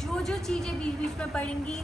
जो जो चीज़ें बीच बीच में पड़ेंगी,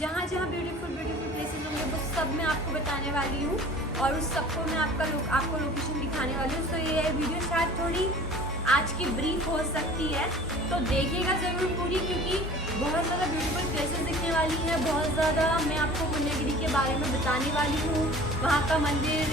जहाँ जहाँ ब्यूटीफुल प्लेसेस होंगे वो सब मैं आपको बताने वाली हूँ और उस सबको मैं आपको लोकेशन दिखाने वाली हूँ। तो ये वीडियो शायद थोड़ी आज की ब्रीफ हो सकती है, तो देखिएगा ज़रूर पूरी, क्योंकि बहुत ज़्यादा ब्यूटीफुल प्लेसेस दिखने वाली हैं। बहुत ज़्यादा मैं आपको पुण्यगिरी के बारे में बताने वाली हूँ, वहाँ का मंदिर,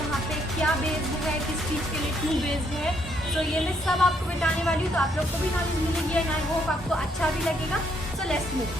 वहाँ पे क्या बेस्ड है, किस चीज़ के लिए क्यों बेस्ड है। तो ये मैं सब आपको बताने वाली हूँ, तो आप लोग को भी नॉलेज मिलेगी एंड आई होप आपको अच्छा भी लगेगा। So let's move.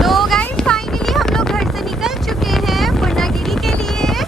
तो गाइस फाइनली हम लोग घर से निकल चुके हैं पुण्यगिरी के लिए।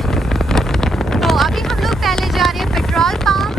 तो अभी हम लोग पहले जा रहे हैं पेट्रोल पंप,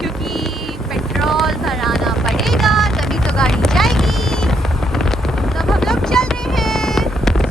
क्योंकि पेट्रोल भराना पड़ेगा तभी तो गाड़ी जाएगी। तब हम लोग चल रहे हैं।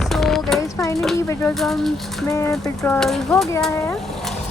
So guys finally petrol pump में पेट्रोल हो गया है।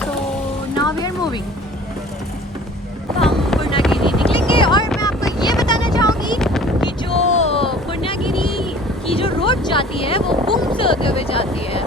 तो नाउ वी आर मूविंग। हम पुण्यगिरी निकलेंगे और मैं आपको ये बताना चाहूँगी कि जो पुण्यगिरी की जो रोड जाती है वो बुम से होते हुए जाती है,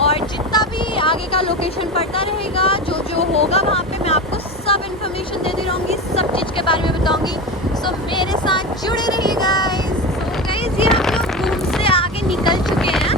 और जितना भी आगे का लोकेशन पड़ता रहेगा, जो जो होगा वहाँ पे मैं आपको सब इन्फॉर्मेशन देती रहूँगी, सब चीज़ के बारे में बताऊँगी। सो मेरे साथ जुड़े रहिए गाइस। सो गाइस ये हम लोग बुम से आगे निकल चुके हैं।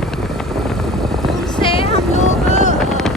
बुम से हम लोग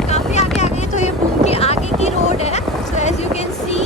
काफ़ी आगे आ गए, तो ये बुम के आगे की रोड है। So as you can see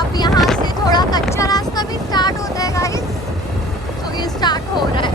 अब यहाँ से थोड़ा कच्चा रास्ता भी स्टार्ट होता है गाइस। तो ये स्टार्ट हो रहा है।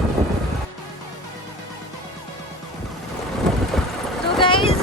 तो guys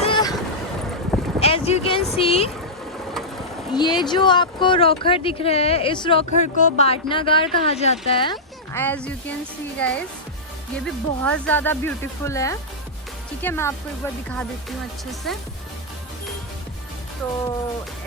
as you can see ये जो आपको रोखड़ दिख रहा है, इस रोखड़ को बाटनागार कहा जाता है। As you can see guys ये भी बहुत ज़्यादा ब्यूटीफुल है। ठीक है, मैं आपको एक बार दिखा देती हूँ अच्छे से। तो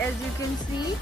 एज यू कैन सी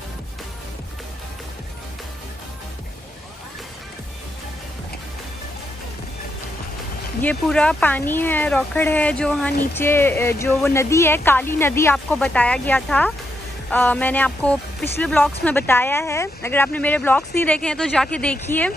ये पूरा पानी है, रोखड़ है, जो वहाँ नीचे जो वो नदी है, काली नदी आपको बताया गया था। मैंने आपको पिछले ब्लॉग्स में बताया है, अगर आपने मेरे ब्लॉग्स नहीं देखे हैं तो जाके देखिए।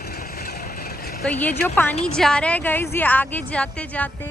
तो ये जो पानी जा रहा है गाइज, ये आगे जाते जाते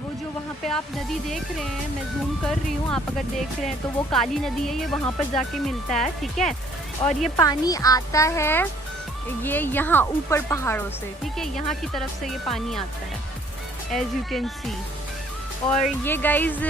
वो जो वहाँ पे आप नदी देख रहे हैं, मैं जूम कर रही हूँ, आप अगर देख रहे हैं तो वो काली नदी है, ये वहाँ पर जाके मिलता है। ठीक है, और ये पानी आता है ये यहाँ ऊपर पहाड़ों से। ठीक है, यहाँ की तरफ से ये पानी आता है एज यू कैन सी। और ये गाइज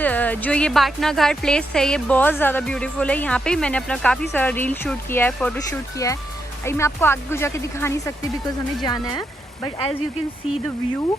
जो ये बाटनागार प्लेस है ये बहुत ज़्यादा ब्यूटीफुल है। यहाँ पे मैंने अपना काफ़ी सारा रील शूट किया है, फ़ोटो शूट किया है। अभी मैं आपको आगे को जाके दिखा नहीं सकती बिकॉज हमें जाना है, but as you can see the view,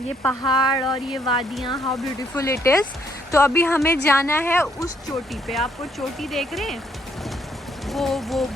ये पहाड़ और ये वादियाँ, हाउ ब्यूटीफुल इट इज़। तो अभी हमें जाना है उस चोटी पे। आप वो चोटी देख रहे हैं,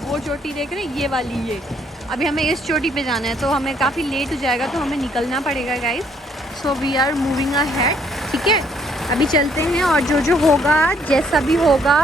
वो चोटी देख रहे हैं, ये वाली, ये अभी हमें इस चोटी पे जाना है। तो हमें काफ़ी लेट हो जाएगा, तो हमें निकलना पड़ेगा guys. So we are moving ahead. ठीक है, अभी चलते हैं और जो जो होगा, जैसा भी होगा,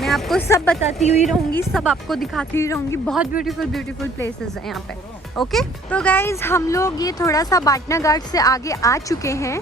मैं आपको सब बताती हुई रहूँगी, सब आपको दिखाती हुई रहूँगी। बहुत ब्यूटीफुल प्लेसेस हैं यहाँ पे। ओके, तो गाइज हम लोग ये थोड़ा सा बाटनागार से आगे आ चुके हैं,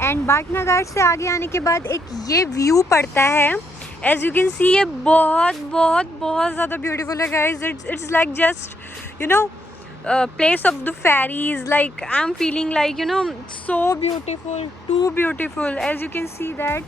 एंड बाटनागार से आगे आने के बाद एक ये व्यू पड़ता है। एज यू कैन सी ये बहुत ज़्यादा ब्यूटीफुल है guys. It's like just you know place of the fairies, like I'm feeling like, you know, so beautiful, too beautiful. As you can see that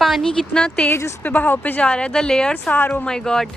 पानी कितना तेज उस पे बहाव पे जा रहा है। The layers are, oh my god,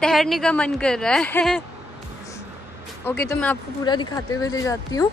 तैरने का मन कर रहा है। ओके, तो मैं आपको पूरा दिखाते हुए ले जाती हूँ।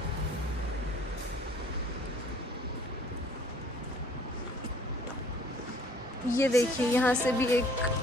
ये देखिए, यहाँ से भी एक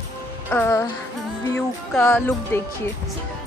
व्यू का लुक देखिए,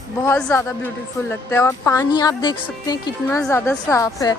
बहुत ज़्यादा ब्यूटीफुल लगता है। और पानी आप देख सकते हैं कितना ज़्यादा साफ़ है,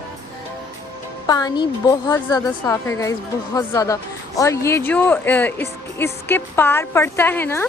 पानी बहुत ज़्यादा साफ़ है गाइस, बहुत ज़्यादा। और ये जो इसके पार पड़ता है ना,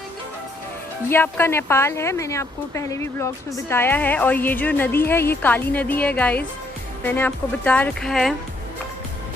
ये आपका नेपाल है, मैंने आपको पहले भी ब्लॉग्स में बताया है। और ये जो नदी है ये काली नदी है गाइस, मैंने आपको बता रखा है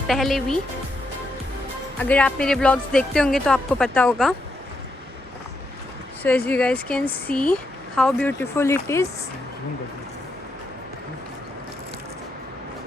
पहले भी, अगर आप मेरे ब्लॉग्स देखते होंगे तो आपको पता होगा। So as you guys can see how beautiful it is.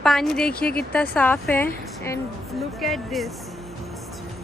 पानी देखिए कितना साफ़ है, and look at this,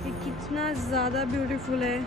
ये कितना ज़्यादा ब्यूटीफुल है।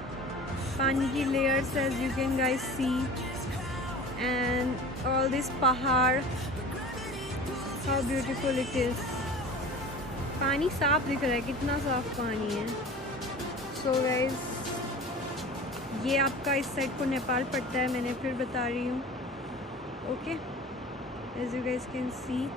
पानी की layers as you can guys see, and all this पहाड़, how beautiful it is. पानी साफ़ दिख रहा है, कितना साफ़ पानी है। So guys ये आपका इस साइड को नेपाल पड़ता है, मैंने फिर बता रही हूँ। Okay, as you guys can see,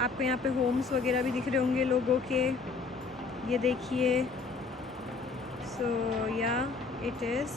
आपको यहाँ पे होम्स वगैरह भी दिख रहे होंगे लोगों के, ये देखिए। सो या इट इज़।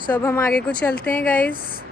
सो अब हम आगे को चलते हैं गाइस,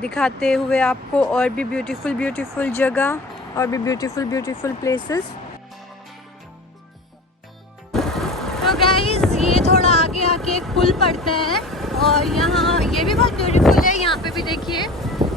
दिखाते हुए आपको और भी ब्यूटीफुल जगह और भी ब्यूटीफुल प्लेसेस। तो गाइस ये थोड़ा आगे आके एक पुल पड़ता है और यहाँ ये भी बहुत ब्यूटीफुल है। यहाँ पे भी देखिए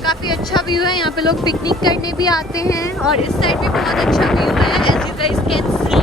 काफ़ी अच्छा व्यू है, यहाँ पे लोग पिकनिक करने भी आते हैं और इस साइड भी बहुत अच्छा व्यू है, as you guys can see.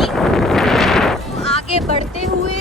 आगे बढ़ते हुए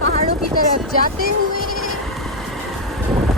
पहाड़ों की तरफ जाते हुए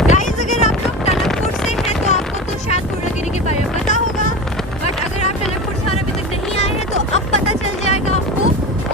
गाइस, अगर आप लोग टनकपुर से हैं तो आपको तो शायद पूर्णागिरी के बारे में पता होगा, बट अगर आप टनकपुर से अभी तक नहीं आए हैं तो अब पता चल जाएगा आपको।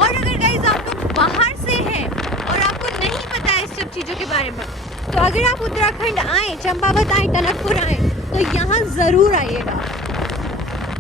और अगर गाइस आप लोग बाहर से हैं और आपको नहीं पता है इस सब चीज़ों के बारे में, तो अगर आप उत्तराखंड आएँ, चंपावत आएँ, टनकपुर आएँ, तो यहाँ ज़रूर आइएगा।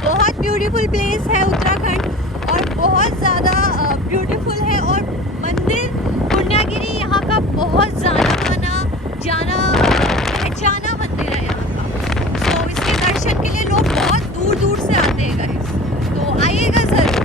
बहुत ब्यूटीफुल प्लेस है उत्तराखंड और बहुत ज़्यादा ब्यूटीफुल है। और मंदिर पूर्णागिरी यहाँ का बहुत जाना पहचाना मंदिर है यहाँ का। तो इसके दर्शन के लिए लोग बहुत दूर दूर से आते हैं गाइस, तो आइएगा ज़रूर।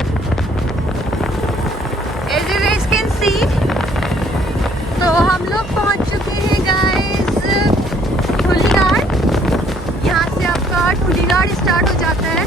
As you guys can see, तो हम लोग पहुँच चुके हैं गाइस ठुलीघाट। यहाँ से आपका ठुलीघाट स्टार्ट हो जाता है।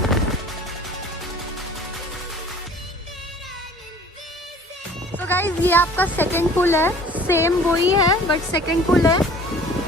तो गाइस ये आपका सेकंड पुल है, सेम वही है बट सेकंड पुल है।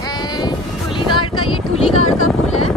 एंड ठुलीघाट का ये ठुलीघाट का पुल है।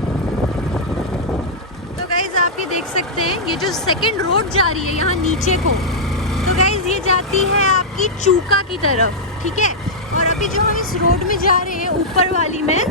तो गाइस आप ये देख सकते हैं, ये जो सेकंड रोड जा रही है यहाँ नीचे को, तो गाइस ये जाती है आपकी चूका की तरफ, ठीक है। और अभी जो हम इस रोड में जा रहे हैं ऊपर वाली में,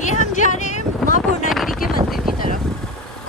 ये हम जा रहे हैं माँ पूर्णागिरी के मंदिर की तरफ।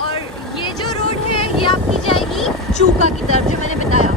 और ये जो रोड है ये आपकी जाएगी चूका की तरफ, जो मैंने बताया।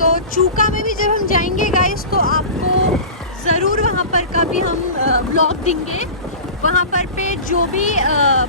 तो चूका में भी जब हम जाएंगे गाइस तो आपको ज़रूर वहाँ पर का भी हम ब्लॉग देंगे। वहाँ पर पे जो भी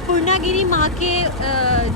पूर्णागिरी माँ के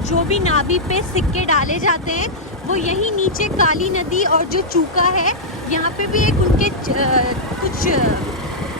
जो भी नाभि पे सिक्के डाले जाते हैं वो यहीं नीचे काली नदी और जो चूका है यहाँ पे भी एक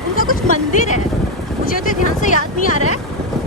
उनका कुछ मंदिर है, मुझे तो ध्यान से याद नहीं आ रहा है।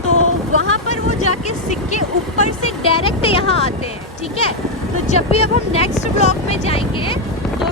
तो वहाँ पर वो जाके सिक्के ऊपर से डायरेक्ट यहाँ आते हैं, ठीक है। तो जब भी अब हम नेक्स्ट ब्लॉग में जाएंगे तो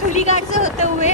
ठुलीघाट से होते हुए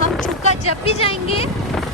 हम चूका जब भी जाएंगे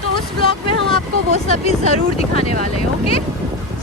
तो उस ब्लॉग में हम आपको वो सब भी ज़रूर दिखाने वाले हैं। ओके,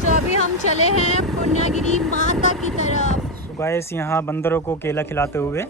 सो अभी हम चले हैं पूर्णागिरी माता की तरफ। तो गाइस यहाँ बंदरों को केला खिलाते हुए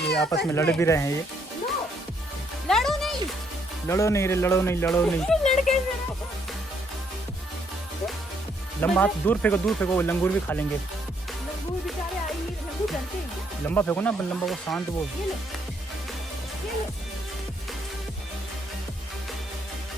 ये आपस में लड़ भी रहे हैं। ये लड़ो नहीं लंबा हाथ दूर फेंको, वो लंगूर भी खा लेंगे। लंबा फेंको ना, लंबा वो शांत वो।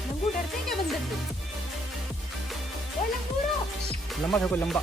लंगूर डरते हैं क्या बंदर से? लंबा फेंको, लंबा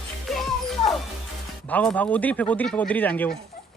भागो, उधर ही फेंको, उधर ही जाएंगे वो।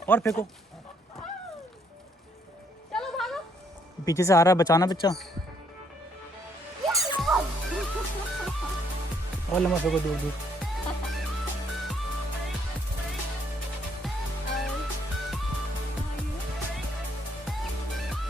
और फेंको, चलो भागो। पीछे से आ रहा है, बचाना बच्चा। और लंबा फेंको, दूर।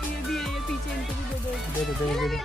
ये भी है, ये पीछे इनको भी दे दे।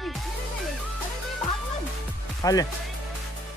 खा ले,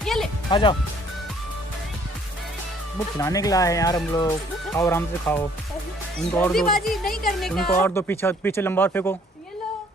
ये ले, आ जाओ। वो खिलाने के लिए आए हैं यार हम लोग, खाओ आराम से खाओ। उनको और दो, नहीं करने का। उनको और दो, पीछे लंबा और फेंको। ये लो,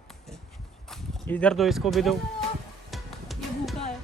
इधर दो, इसको भी दो। ये भूखा है।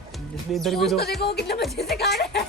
इधर भी दो। उसको देखो वो कितना मजे से खा रहा है,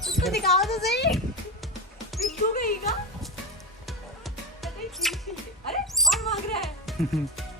उसको दिखाओ तो सही। पिट्ठू गई का? अरे और मांग रहा है।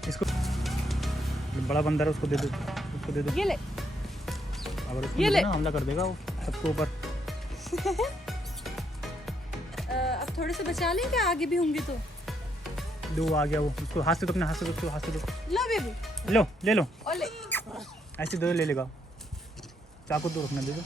इसको बड़ा बंदर है, उसको दे दो। ये ले, अगर उसको ये ले ना हमला कर देगा वो सबके ऊपर। अब थोड़े से बचा लें क्या, आगे भी होंगे तो। दो आ गया वो, उसको हाथ से दो, अपने हाथ से दो, उसको हाथ से दो। लो बेबी, लो ले लो, और ले। ऐसे दो, ले लेगा। चाकू तो रखना, दे दो।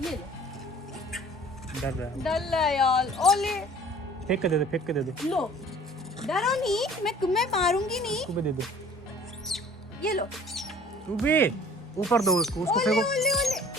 ये ले, डर रहा है, डल है यार। ओले, फेंक के दे दो। लो, डरो नहीं, मैं मारूंगी नहीं। तू भी दे दो। ये लो, तू भी ऊपर दो उसको फेंको। ओले,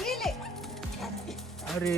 ये ले। अरे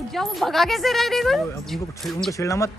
पूजा वो भगा कैसे रह रहे हो? अब उनको छेड़ना मत।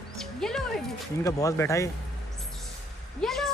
ये लो बेबी, इनका बॉस बैठा है। ये लो।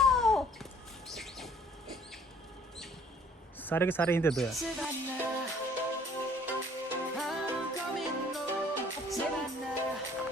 सारे के सारे ही दे दो यार।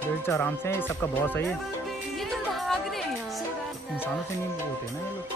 बैठ जा आराम से, सबका बॉस है ये। तो भाग रहे हैं यार। इंसानों से नहीं होते ना ये लोग,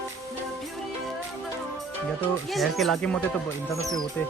या तो शहर के इलाके में होते तो इंसानों से होते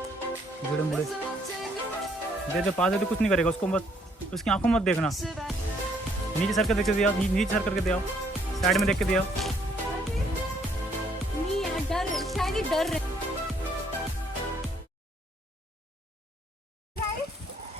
जुड़े मुड़े। दे पास है तो कुछ नहीं करेगा उसको, मत उसकी आंखों मत देखना। नीचे सर कर देख के दिया, नीचे सर करके दिया, साइड में देख के दिया। नहीं यार, डर शायद ही डर रहे।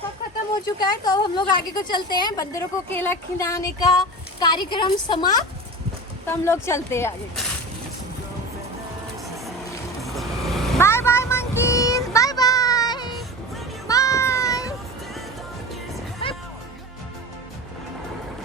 सब खत्म हो चुका है, तो अब हम लोग आगे को चलते हैं। बंदरों को केला खिलाने का कार्यक्रम समाप्त, तो हम लोग चलते हैं आगे। Bye bye monkeys, bye bye bye.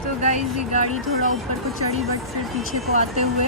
तो गाइस ये गाड़ी थोड़ा ऊपर को चढ़ी, बट फिर पीछे को आते हुए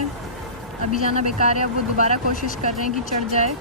अभी जाना बेकार है। अब वो दोबारा कोशिश कर रहे हैं कि चढ़ जाए।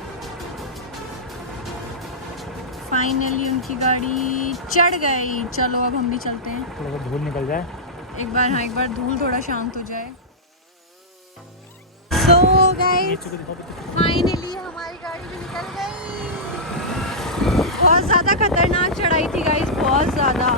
फाइनली उनकी गाड़ी चढ़ गई। चलो अब हम भी चलते हैं। थोड़ा सा धूल निकल जाए एक बार, हाँ एक बार धूल थोड़ा शांत हो जाए। सो गाइस फाइनली हमारी गाड़ी भी निकल गई। बहुत ज़्यादा खतरनाक चढ़ाई थी गाइस, बहुत ज़्यादा,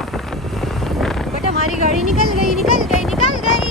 बट हमारी गाड़ी निकल गई, निकल गई, निकल गई।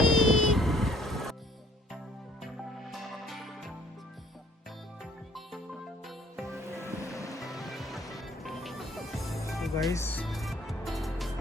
तो गाइस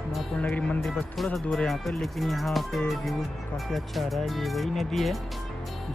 माँ पूर्णागिरी मंदिर पर थोड़ा सा दूर है यहाँ पे, लेकिन यहाँ पे व्यू काफ़ी अच्छा आ रहा है। ये वही नदी है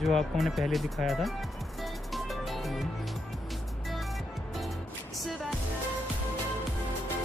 जो आपको मैंने पहले दिखाया था।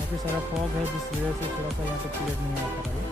काफ़ी सारा फॉग है जिस वजह से थोड़ा सा यहाँ पे क्लियर नहीं आ पा रहा है।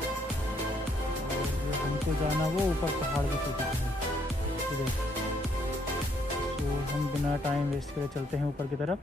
और हमको जाना वो ऊपर पहाड़ पे चलते हैं। तो हम बिना टाइम वेस्ट करे चलते हैं ऊपर की तरफ।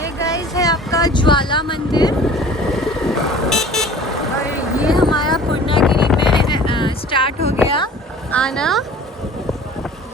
ये गाइस है आपका ज्वाला मंदिर, और ये हमारा पूर्णागिरी में स्टार्ट हो गया आना।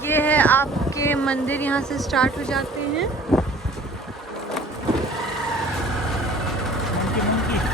ये है आपके मंदिर, यहाँ से स्टार्ट हो जाते हैं।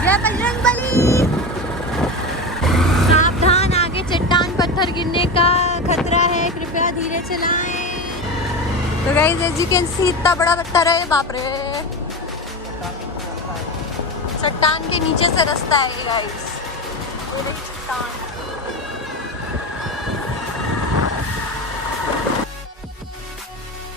जय बजरंगबली। सावधान, आगे चट्टान पत्थर गिरने का खतरा है, कृपया धीरे चलाएं। तो guys as you can see इतना बड़ा पत्थर है, बाप रे। चट्टान के नीचे से रास्ता है ये गाइस, ये देखिए चट्टान।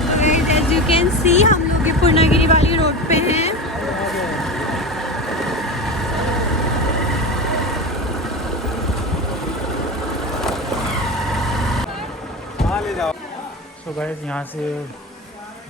तो guys as you can see हम लोग ये पूर्णागिरी वाली रोड पे हैं। तो गाइस यहाँ से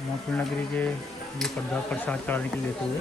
माँ पूर्णागिरी के ये प्रसाद चढ़ाने के लिए लेते हुए।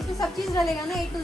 इसमें सब चीज़ डलेगा ना, एक टू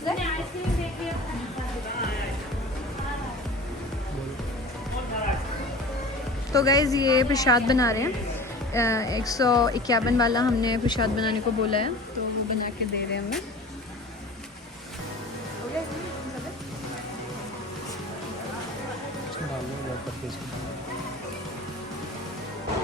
तो गाइज ये प्रसाद बना रहे हैं। 151 वाला हमने प्रसाद बनाने को बोला है, तो वो बना के दे रहे हैं हमें।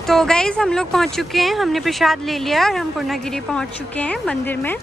तो गाइज हम लोग पहुंच चुके हैं, हमने प्रसाद ले लिया और हम पूर्णागिरी पहुंच चुके हैं मंदिर में।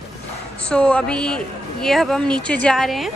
सो अभी ये अब हम नीचे जा रहे हैं।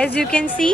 एज यू कैन सी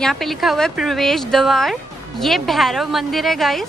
यहाँ पे लिखा हुआ है प्रवेश द्वार। ये भैरव मंदिर है गाइस,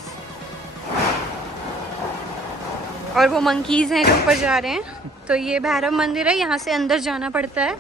और वो मंकीज़ हैं जो ऊपर जा रहे हैं। तो ये भैरव मंदिर है, यहाँ से अंदर जाना पड़ता है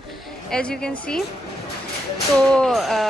एज यू कैन सी। तो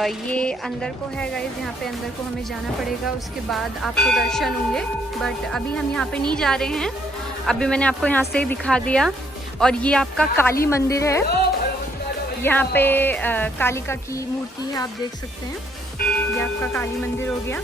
ये अंदर को है गाइस, यहाँ पे अंदर को हमें जाना पड़ेगा, उसके बाद आपको दर्शन होंगे। बट अभी हम यहाँ पे नहीं जा रहे हैं, अभी मैंने आपको यहाँ से दिखा दिया। और ये आपका काली मंदिर है, यहाँ पे कालिका की मूर्ति है, आप देख सकते हैं। ये आपका काली मंदिर हो गया।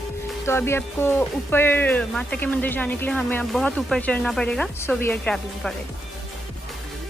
तो अभी आपको ऊपर माता के मंदिर जाने के लिए हमें अब बहुत ऊपर चढ़ना पड़ेगा। So we are travelling for it.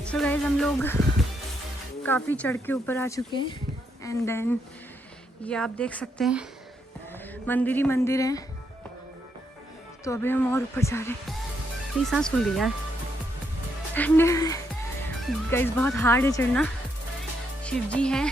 So guys हम लोग काफ़ी चढ़ के ऊपर आ चुके हैं। एंड देन ये आप देख सकते हैं मंदिर ही मंदिर है। तो अभी हम और ऊपर जा रहे हैं। मेरी सांस फूल गई यार। एंड गाइस बहुत हार्ड है चढ़ना। शिव जी हैं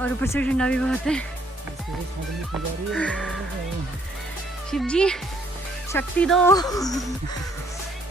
और ऊपर से ठंडा भी बहुत है। शिव जी शक्ति दो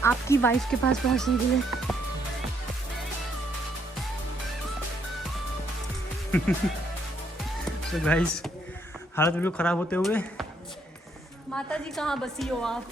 आपकी वाइफ के पास पहुंचने के लिए। तो गाइस हालत बिल्कुल ख़राब होते हुए माता जी कहाँ बसी हो आप?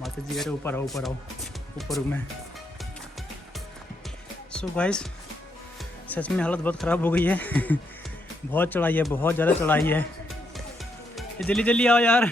माता जी कह रहे ऊपर आओ ऊपर आओ, ऊपर हूँ मैं। सो गाइस सच में हालत बहुत ख़राब हो गई है। बहुत चढ़ाई है, बहुत ज़्यादा चढ़ाई है। जल्दी जल्दी आओ यार।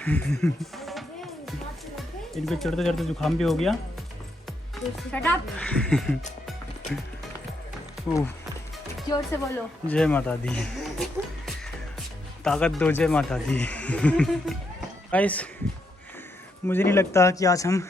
इनको चढ़ते चढ़ते जुकाम भी हो गया। Shut up. ओह, जोर से बोलो। जय माता दी, ताकत दो, जय माता दी। गाइस मुझे नहीं लगता कि आज हम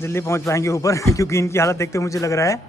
जल्दी पहुंच पाएंगे ऊपर, क्योंकि इनकी हालत देखते मुझे लग रहा है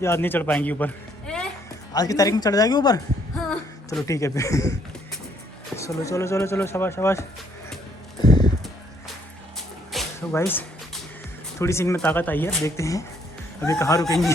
कि आज नहीं चढ़ पाएंगी ऊपर। आज की तारीख में चढ़ जाएगी ऊपर? हाँ। चलो ठीक है फिर। चलो चलो चलो चलो, शाबाश शाबाश। तो गाइस थोड़ी सी इनमें ताकत आई है, देखते हैं अभी कहाँ रुकेंगे।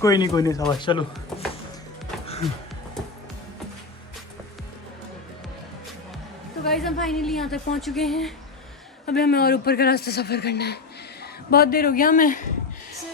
कोई नहीं शाबाश, चलो। तो गाइस हम फाइनली यहाँ तक पहुँच चुके हैं। अभी हमें और ऊपर का रास्ता सफ़र करना है। बहुत देर हो गया, हमें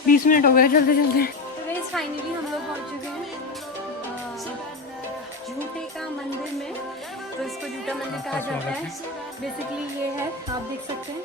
20 मिनट हो गए चलते चलते। तो गाइस फाइनली हम लोग पहुँच चुके हैं झूठे का मंदिर में। तो इसको झूठा मंदिर कहा जाता है। बेसिकली ये है, आप देख सकते हैं।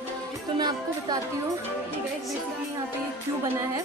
तो मैं आपको बताती हूँ कि गाइस बेसिकली यहाँ पे क्यों बना है,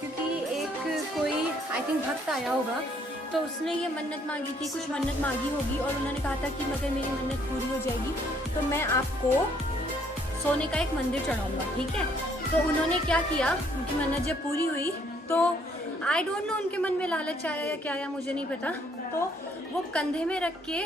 क्योंकि एक कोई आई थिंक भक्त आया होगा, तो उसने ये मन्नत मांगी थी, कुछ मन्नत मांगी होगी, और उन्होंने कहा था कि अगर मेरी मन्नत पूरी हो जाएगी तो मैं आपको सोने का एक मंदिर चढ़ाऊँगा, ठीक है। तो उन्होंने क्या किया, उनकी मन्नत जब पूरी हुई तो आई डोंट नो उनके मन में लालच आया या क्या आया, मुझे नहीं पता। तो वो कंधे में रख के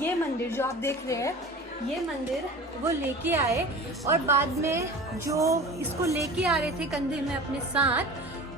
ये मंदिर जो आप देख रहे हैं, ये मंदिर वो लेके आए, और बाद में जो इसको लेके आ रहे थे कंधे में अपने साथ,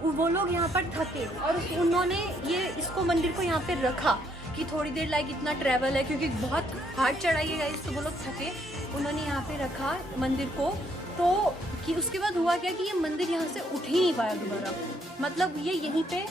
वो लोग यहाँ पर थके और उन्होंने ये इसको मंदिर को यहाँ पे रखा कि थोड़ी देर लाइक इतना ट्रैवल है, क्योंकि बहुत हार्ड चढ़ाई है गाइस, तो वो लोग थके, उन्होंने यहाँ पे रखा मंदिर को। तो कि उसके बाद हुआ क्या कि ये मंदिर यहाँ से उठ ही नहीं पाया दोबारा, मतलब ये यहीं पे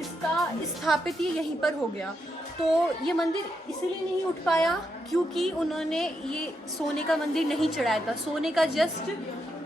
इसका स्थापित ये यहीं पर हो गया। तो ये मंदिर इसलिए नहीं उठ पाया क्योंकि उन्होंने ये सोने का मंदिर नहीं चढ़ाया था, सोने का जस्ट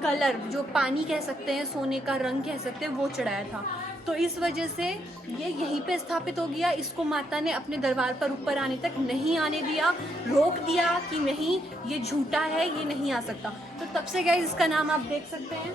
कलर, जो पानी कह सकते हैं, सोने का रंग कह सकते हैं, वो चढ़ाया था। तो इस वजह से ये यहीं पे स्थापित हो गया। इसको माता ने अपने दरबार पर ऊपर आने तक नहीं आने दिया, रोक दिया कि नहीं ये झूठा है, ये नहीं आ सकता। तो तब से गाइस इसका नाम आप देख सकते हैं,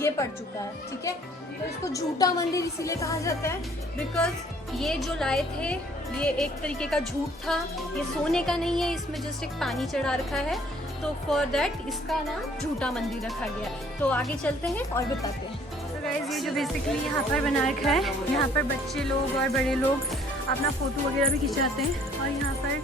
ये पड़ चुका है, ठीक है। तो इसको झूठा मंदिर इसीलिए कहा जाता है बिकॉज ये जो लाए थे ये एक तरीके का झूठ था, ये सोने का नहीं है, इसमें जस्ट एक पानी चढ़ा रखा है, तो फॉर दैट इसका नाम झूठा मंदिर रखा गया। तो आगे चलते हैं और बताते हैं। तो गाइस ये जो बेसिकली यहाँ पर बना रखा है, यहाँ पर बच्चे लोग और बड़े लोग अपना फ़ोटो वगैरह भी खिंचाते हैं, और यहाँ पर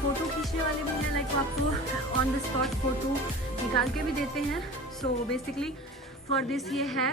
फ़ोटो खींचने वाले भी हैं, लाइक आपको ऑन द स्पॉट फ़ोटो निकाल के भी देते हैं। सो बेसिकली फॉर दिस ये है,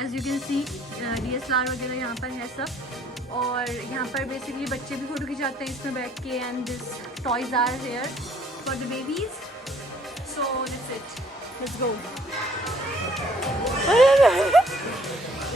as you can see DSLR वगैरह यहाँ पर है सब, और यहाँ पर बेसिकली बच्चे भी फ़ोटो खिंचाते हैं इसमें बैठ के, and this toys are here for the babies. So this it, let's go.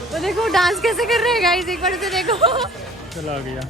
तो देखो डांस कैसे कर रहे हैं गाइस, एक बार से देखो। चला गया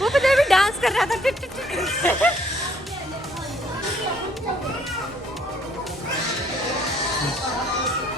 वो पता है अभी डांस कर रहा था, टिक टिक टिक।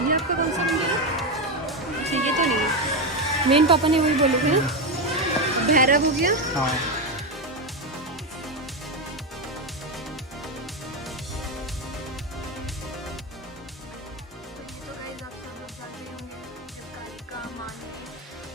ये आपका कौन सा मंदिर है? ठीक है, तो नहीं है, मेन पापा ने वही बोले थे ना, भैरव हो गया। हाँ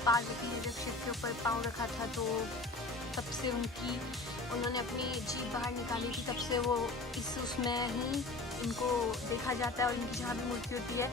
पार्वती ने जब शिव के ऊपर पाँव रखा था तो तब से उन्होंने अपनी जीभ बाहर निकाली थी, तब से वो उसमें ही इनको देखा जाता है, और इनकी जहाँ भी मूर्ति होती है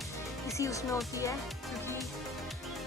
इसी उसमें होती है, क्योंकि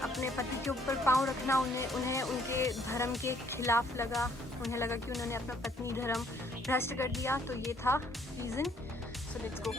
अपने पति के ऊपर पाँव रखना उन्हें उनके धर्म के खिलाफ लगा, उन्हें लगा कि उन्होंने अपना पत्नी धर्म भ्रष्ट कर दिया, तो ये था रीज़न। So let's go.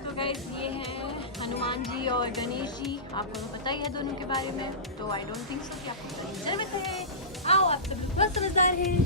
तो गाइस ये हैं हनुमान जी और गणेश जी, आपको पता ही है दोनों के बारे में, तो आई डोंट थिंक सो कि आपको समझ में है। आओ, आप सब लोग बहुत समझदार हैं।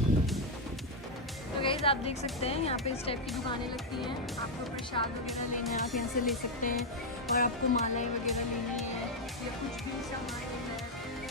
तो गाइस आप देख सकते हैं यहाँ पे इस टाइप की दुकानें लगती हैं, आपको प्रसाद वगैरह लेना है आप यहाँ से ले सकते हैं, और आपको मालाएं वगैरह लेनी है या कुछ भी सामान लेना है,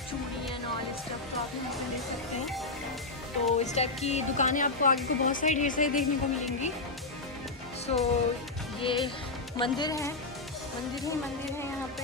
चूड़ी एंड ऑल स्टफ, तो आप यहाँ से ले सकते हैं। तो इस टाइप की दुकानें आपको आगे को बहुत सारी ढेर सारी देखने को मिलेंगी। सो ये मंदिर है, मंदिर ही मंदिर है यहाँ पे।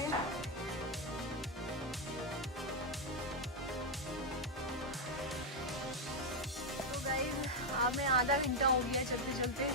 तो गाइस हमें आधा घंटा हो गया चलते चलते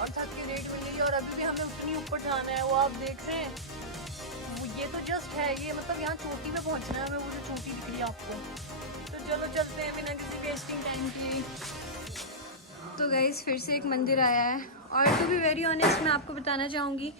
और थक के लेट हुई है और अभी भी हमें उतनी ऊपर जाना है। वो आप देख रहे हैं, ये तो जस्ट है, ये मतलब यहाँ चोटी पे पहुँचना है हमें, वो जो चोटी दिख रही है आपको। तो चलो चलते हैं बिना किसी वेस्टिंग टाइम की। तो गाइस फिर से एक मंदिर आया है और टू बी वेरी ऑनेस्ट मैं आपको बताना चाहूँगी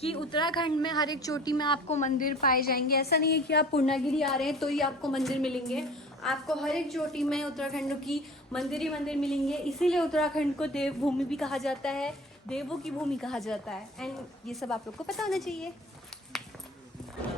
कि उत्तराखंड में हर एक चोटी में आपको मंदिर पाए जाएंगे। ऐसा नहीं है कि आप पूर्णागिरी आ रहे हैं तो ही आपको मंदिर मिलेंगे, आपको हर एक चोटी में उत्तराखंड की मंदिर ही मंदिर मिलेंगे। इसीलिए उत्तराखंड को देवभूमि भी कहा जाता है, देवों की भूमि कहा जाता है। एंड ये सब आप लोग को पता होना चाहिए।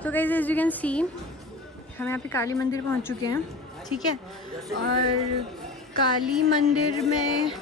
तो guys as you can see हम यहाँ पे काली मंदिर पहुँच चुके हैं, ठीक है। और काली मंदिर में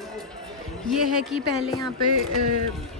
ये है कि पहले यहाँ पे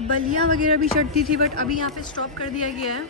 बलियाँ वगैरह भी चढ़ती थी, बट अभी यहाँ पे स्टॉप कर दिया गया है।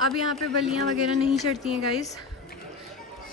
अब यहाँ पे बलियाँ वगैरह नहीं चढ़ती हैं guys.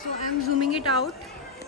So I am zooming it out,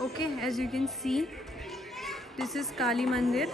okay. As you can see this is Kali Mandir.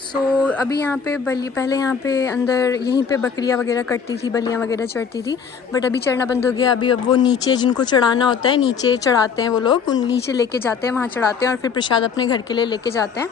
So अभी यहाँ पे पहले यहाँ पे अंदर यहीं पे बकरियाँ वगैरह कटती थी, बलियाँ वगैरह चढ़ती थी, बट अभी चढ़ना बंद हो गया। अभी अब वो नीचे जिनको चढ़ाना होता है नीचे चढ़ाते हैं, वो लोग उन नीचे लेके जाते हैं, वहाँ चढ़ाते हैं और फिर प्रसाद अपने घर के लिए लेके जाते हैं।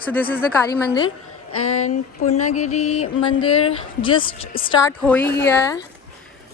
सो दिस इज़ द काली मंदिर एंड पूर्णागिरी मंदिर जस्ट स्टार्ट हो ही गया है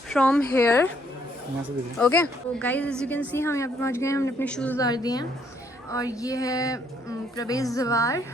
फ्रॉम हेयर, ओके। तो guys as you can see हम यहाँ पे पहुँच गए हैं, हमने अपने शूज़ उतार दिए हैं और ये है प्रवेश द्वार।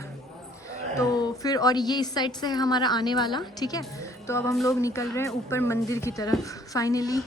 तो फिर और ये इस साइड से है हमारा आने वाला, ठीक है। तो अब हम लोग निकल रहे हैं ऊपर मंदिर की तरफ। फाइनली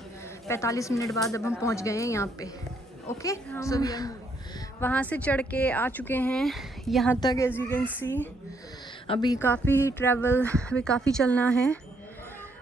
45 मिनट बाद अब हम पहुंच गए हैं यहाँ पे, ओके। सो वहाँ से चढ़ के आ चुके हैं यहाँ तक। एज यू कैन सी अभी काफ़ी ट्रैवल, अभी काफ़ी चलना है।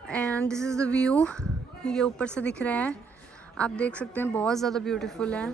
And this is the view, ये ऊपर से दिख रहा है, आप देख सकते हैं, बहुत ज़्यादा ब्यूटीफुल है।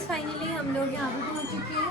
फाइनली हम लोग यहाँ पे पहुँच चुके हैं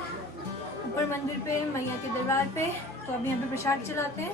ऊपर मंदिर पे, मैया के दरबार पे। तो अभी यहाँ पे प्रसाद चलाते हैं,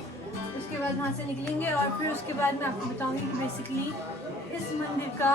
उसके बाद वहाँ से निकलेंगे और फिर उसके बाद मैं आपको बताऊँगी कि बेसिकली इस मंदिर का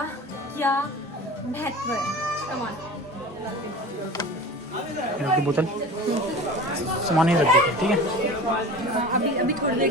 क्या महत्व है। सामान की बोतल सामान ही रख देते, ठीक है। अभी थोड़ी देर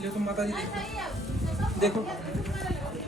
देखो माता जी, देखो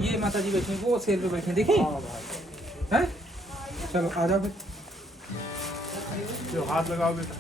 ये माता जी बैठे, वो शेर पे बैठे, देखिए हैं। चलो आ जाओ फिर, जो हाथ लगाओ बेटा।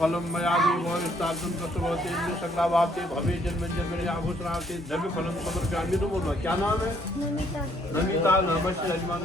फलम मयादि मोहितार्थम कसवते सकलावाते भवे जन्म जन्म आभूषणाते द्रव्य फलम समर्पयामि। तो बोलो क्या नाम है? नमिता नमस्ते यजमान।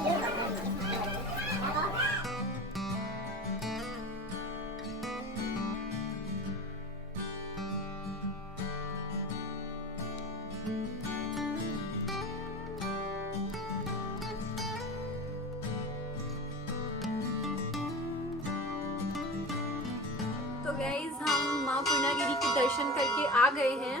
तो गाइज हम माँ पूर्णागिरी के दर्शन करके आ गए हैं,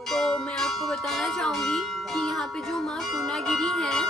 तो मैं आपको बताना चाहूँगी कि यहाँ पे जो माँ पूर्णागिरी हैं,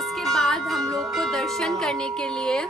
इसके बाद हम लोग को दर्शन करने के लिए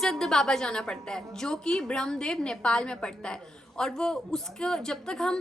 सिद्ध बाबा जाना पड़ता है, जो कि ब्रह्मदेव नेपाल में पड़ता है। और वो उसको जब तक हम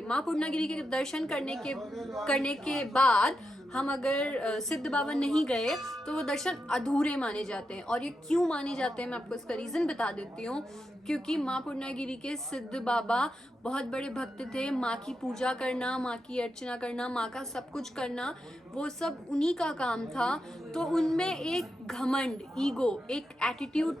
माँ पूर्णागिरी के दर्शन करने के बाद हम अगर सिद्ध बाबा नहीं गए तो वो दर्शन अधूरे माने जाते हैं। और ये क्यों माने जाते हैं मैं आपको इसका रीज़न बता देती हूँ। क्योंकि माँ पूर्णागिरी के सिद्ध बाबा बहुत बड़े भक्त थे। माँ की पूजा करना, माँ की अर्चना करना, माँ का सब कुछ करना, वो सब उन्हीं का काम था। तो उनमें एक घमंड, ईगो, एक एटीट्यूड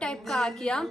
टाइप का आ गया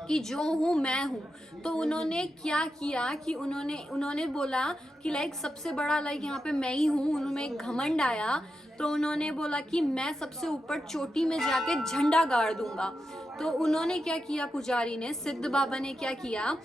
कि जो हूँ मैं हूँ। तो उन्होंने क्या किया कि उन्होंने बोला कि लाइक सबसे बड़ा लाइक यहाँ पे मैं ही हूँ। उनमें एक घमंड आया, तो उन्होंने बोला कि मैं सबसे ऊपर चोटी में जाके झंडा गाड़ दूंगा। तो उन्होंने क्या किया, पुजारी ने, सिद्ध बाबा ने क्या किया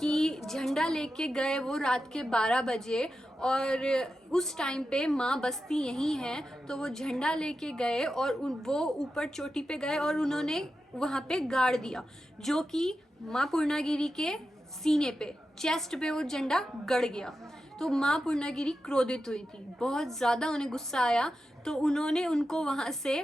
कि झंडा लेके गए वो रात के 12 बजे, और उस टाइम पे माँ बस्ती यहीं है। तो वो झंडा लेके गए और वो ऊपर चोटी पे गए और उन्होंने वहाँ पे गाड़ दिया, जो कि माँ पूर्णागिरी के सीने पे, चेस्ट पे वो झंडा गड़ गया। तो माँ पूर्णागिरी क्रोधित हुई थी, बहुत ज़्यादा उन्हें गुस्सा आया। तो उन्होंने उनको वहाँ से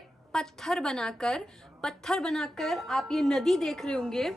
पत्थर बनाकर आप ये नदी देख रहे होंगे,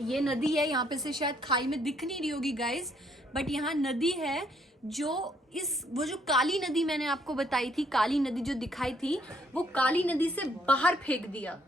ये नदी है, यहाँ पे से शायद खाई में दिख नहीं रही होगी गाइज, बट यहाँ नदी है जो वो जो काली नदी मैंने आपको बताई थी, काली नदी जो दिखाई थी, वो काली नदी से बाहर फेंक दिया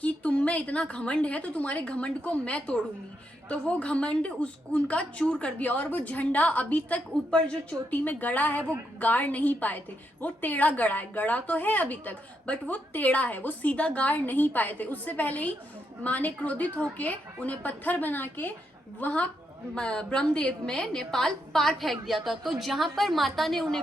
कि तुम में इतना घमंड है तो तुम्हारे घमंड को मैं तोड़ूंगी। तो वो घमंड उनका चूर कर दिया। और वो झंडा अभी तक ऊपर जो चोटी में गड़ा है वो गाड़ नहीं पाए थे, वो टेढ़ा गड़ा है। गड़ा तो है अभी तक, बट वो टेढ़ा है, वो सीधा गाड़ नहीं पाए थे। उससे पहले ही माँ ने क्रोधित होके उन्हें पत्थर बना के वहाँ ब्रह्मदेव में नेपाल पार फेंक दिया था। तो जहाँ पर माता ने उन्हें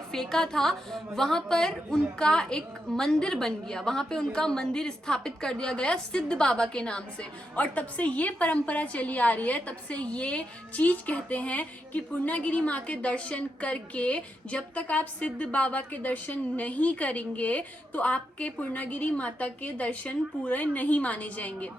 फेंका था वहाँ पर उनका एक मंदिर बन गया, वहाँ पे उनका मंदिर स्थापित कर दिया गया सिद्ध बाबा के नाम से। और तब से ये परंपरा चली आ रही है, तब से ये चीज कहते हैं कि पूर्णागिरी माँ के दर्शन करके जब तक आप सिद्ध बाबा के दर्शन नहीं करेंगे तो आपके पूर्णागिरी माता के दर्शन पूरे नहीं माने जाएंगे।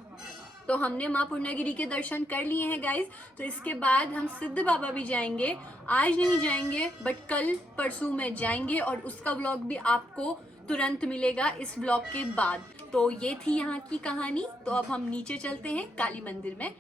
तो हमने माँ पूर्णागिरी के दर्शन कर लिए हैं गाइज, तो इसके बाद हम सिद्ध बाबा भी जाएंगे। आज नहीं जाएंगे बट कल परसों में जाएंगे, और उसका व्लॉग भी आपको तुरंत मिलेगा इस व्लॉग के बाद। तो ये थी यहाँ की कहानी। तो अब हम नीचे चलते हैं काली मंदिर में।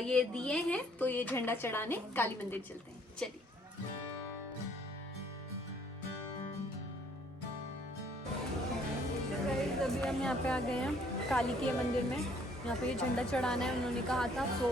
ये दिए हैं तो ये झंडा चढ़ाने काली मंदिर चलते हैं, चलिए। अभी हम यहाँ पे आ गए हैं काली के मंदिर में। यहाँ पे ये झंडा चढ़ाना है, उन्होंने कहा था। तो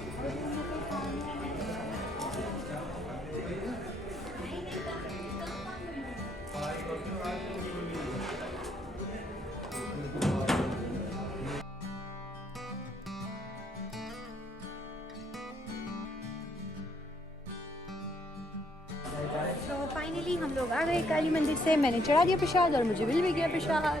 फाइनली हम लोग आ गए काली मंदिर से। मैंने चढ़ा दिया प्रसाद और मुझे मिल भी गया प्रसाद।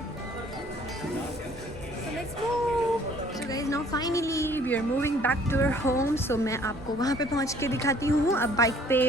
So let's move. So guys, now finally we are moving back to our home. So मैं आपको वहाँ पे पहुँच के दिखाती हूँ। अब बाइक पे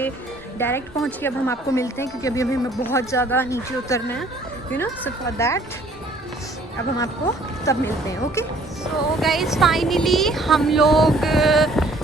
डायरेक्ट पहुँच के अब हम आपको मिलते हैं, क्योंकि अभी हमें बहुत ज़्यादा नीचे उतरना है, you know, so for that अब हम आपको तब मिलते हैं, ओके। सो गाइज फाइनली हम लोग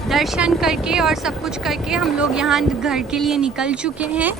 दर्शन करके और सब कुछ करके हम लोग यहाँ घर के लिए निकल चुके हैं।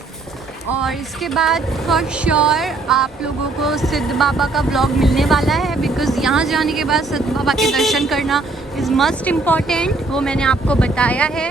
और इसके बाद फॉर श्योर आप लोगों को सिद्ध बाबा का व्लॉग मिलने वाला है, बिकॉज़ यहाँ जाने के बाद सिद्ध बाबा के दर्शन करना इज़ मस्ट इम्पॉर्टेंट। वो मैंने आपको बताया है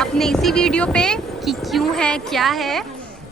अपने इसी वीडियो पे कि क्यों है, क्या है।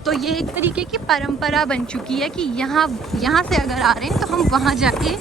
तो ये एक तरीके की परंपरा बन चुकी है कि यहाँ से अगर आ रहे हैं तो हम वहाँ जाके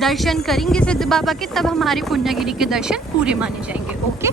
दर्शन करेंगे सिद्ध बाबा के, तब हमारे पूर्णागिरी के दर्शन पूरे माने जाएंगे, ओके।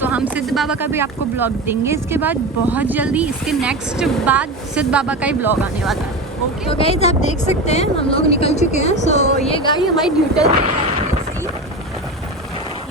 तो हम सिद्ध बाबा का भी आपको ब्लॉग देंगे इसके बाद बहुत जल्दी। इसके नेक्स्ट बाद सिद्ध बाबा का ही ब्लॉग आने वाला है, ओके। तो गाइस आप देख सकते हैं हम लोग निकल चुके हैं। सो ये गाड़ी हमारी न्यूट्रल पे है,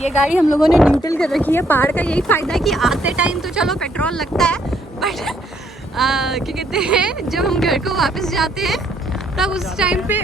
ये गाड़ी हम लोगों ने न्यूट्रल कर रखी है। पहाड़ का यही फ़ायदा है कि आते टाइम तो चलो पेट्रोल लगता है, बट क्या कहते हैं, जब हम घर को वापस जाते हैं तब उस टाइम पे,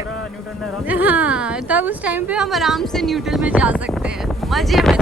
हाँ, तब उस टाइम पे हम आराम से न्यूट्रल में जा सकते हैं, मज़े में।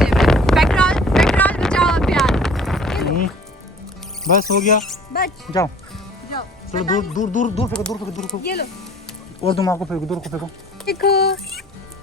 पेट्रोल बचाओ अभियान। बस हो गया, बच जाओ जाओ। चलो दूर दूर दूर दूर फेंको, दूर फेंको, दूर फेंको। ये लो और तुम आपको फेंको, दूर को फेंको। देखो,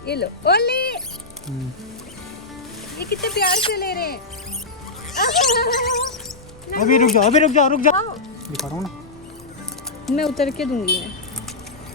ये लो। ओले ये कितने प्यार से ले रहे हैं। अभी रुक जाओ, अभी रुक जाओ, रुक जाओ। आओ। दिखा रहा हूँ ना, मैं उतर के दूंगी मैं।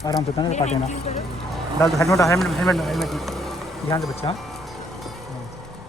आराम से ना मेरा काटे ना। hand क्यों करो? डाल दो हेलमेट, हेलमेट हेलमेट हेलमेट ध्यान से बच्चा।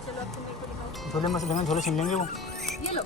चलो अब तुम मेरे को दिखाओ। झोले में से लेंगे, झोले छीन लेंगे वो। ये लो।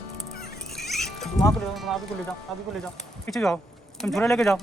वहाँ को ले जाओ, तुम आगे को ले जाओ, आगे को ले जाओ, पीछे जाओ, तुम झोला लेके जाओ,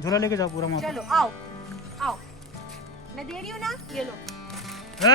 झोला लेके जाओ पूरा वहाँ चलो आओ आओ, मैं दे रही हूँ ना। ये लो। पे।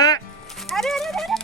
अरे अरे अरे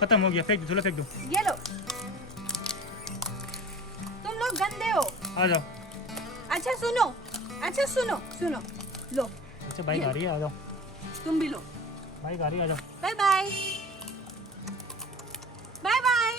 खत्म हो गया, फेंक दो, झोला फेंक दो। ये लो। तुम लोग गंदे हो। आ जाओ। अच्छा सुनो, अच्छा सुनो सुनो, लो अच्छा बाइक आ रही है, आ जाओ, तुम भी लो। बाइक आ रही है, आ जाओ। Bye bye bye bye.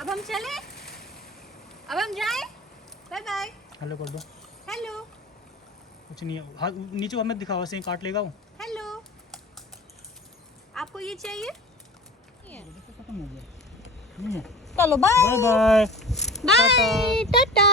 अब हम चले, अब हम जाए। Bye bye. हेलो कर दो। हेलो कुछ नहीं है, हाथ नीचे को मत दिखाओ, ऐसे ही काट लेगा वो। हेलो। आपको ये चाहिए? खत्म हो गया। नहीं है। चलो बाय बाय बाय। बाय टाटा।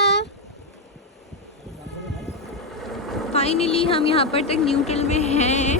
फाइनली हम यहाँ पर तक न्यूट्रल में हैं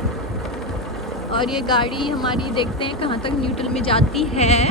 और ये गाड़ी हमारी देखते हैं कहाँ तक न्यूट्रल में जाती है।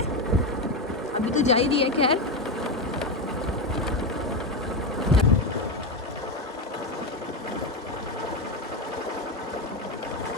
अभी तो जा ही रही है खैर।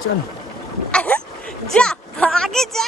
चल जा आगे जा।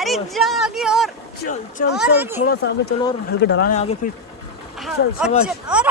अरे जा आगे और चल चल चल, थोड़ा सा आगे चलो और हल्के ढलाने आगे, फिर चल और शाबाश। चल, और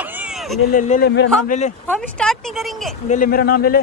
ले ले ले ले मेरा नाम ले ले, हम स्टार्ट नहीं करेंगे। ले ले मेरा नाम ले ले।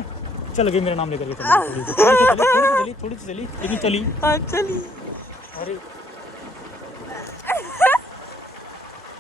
चल गई, मेरा नाम लेकर के चली, थोड़ी सी चली लेकिन चली। हाँ चलिए। अरे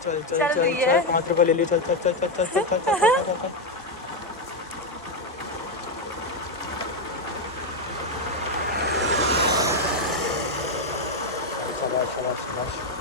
चल चल चल चल रही चल, है। 5 रुपए ले लियो, चल चल चल चल चल चल चल चल चल चल।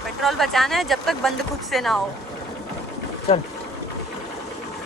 पेट्रोल बचाना है जब तक बंद खुद से ना हो। चल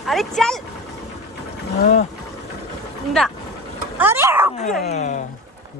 अरे चल हाँ, ना। अरे रुक गई।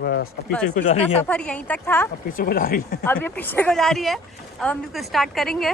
बस अब पीछे बस, को जा इसका रही है, सफर यहीं तक था। अब पीछे को जा रही है। अब ये पीछे को जा रही है। अब हम इसको स्टार्ट करेंगे,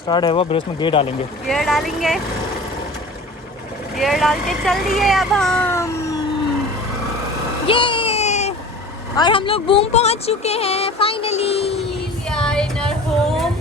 स्टार्ट है वो, ब्रेक में गियर डालेंगे। गियर डालेंगे, गियर डाल के चल दिए अब हम। ये और हम लोग बूम पहुंच चुके हैं फाइनली इन आवर होम।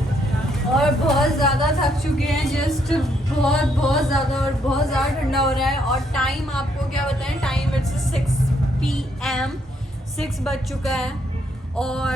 और बहुत ज़्यादा थक चुके हैं, जस्ट बहुत ज़्यादा, और बहुत ज़्यादा ठंडा हो रहा है। और टाइम आपको क्या बताएं, टाइम इट्स 6 PM, 6 बज चुका है। और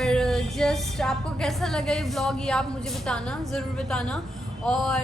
जस्ट आपको कैसा लगा ये ब्लॉग, ये आप मुझे बताना, ज़रूर बताना। और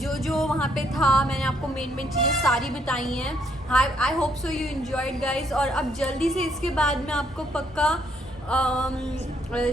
जो वहाँ पे था मैंने आपको मेन चीज़ें सारी बताई हैं। I hope so you enjoyed guys. और अब जल्दी से इसके बाद मैं आपको पक्का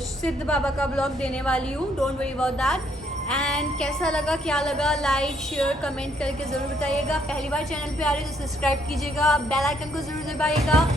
सिद्ध बाबा का ब्लॉग देने वाली हूँ, don't worry about that. And कैसा लगा, क्या लगा, लाइक शेयर कमेंट करके ज़रूर बताइएगा। पहली बार चैनल पे आ रहे हो तो सब्सक्राइब कीजिएगा, बेल आइकन को ज़रूर दबाइएगा।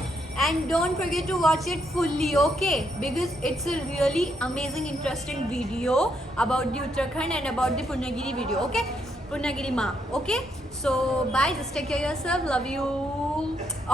And don't forget to watch it fully, okay? Because it's a really amazing, interesting video about the Uttarakhand and about the Purnagiri video, okay? Purnagiri Ma, okay? So bye, just take care of yourself. Love you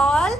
all.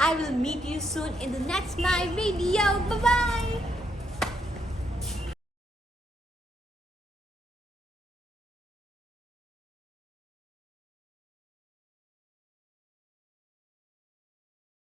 I will meet you soon in the next live video. Bye bye.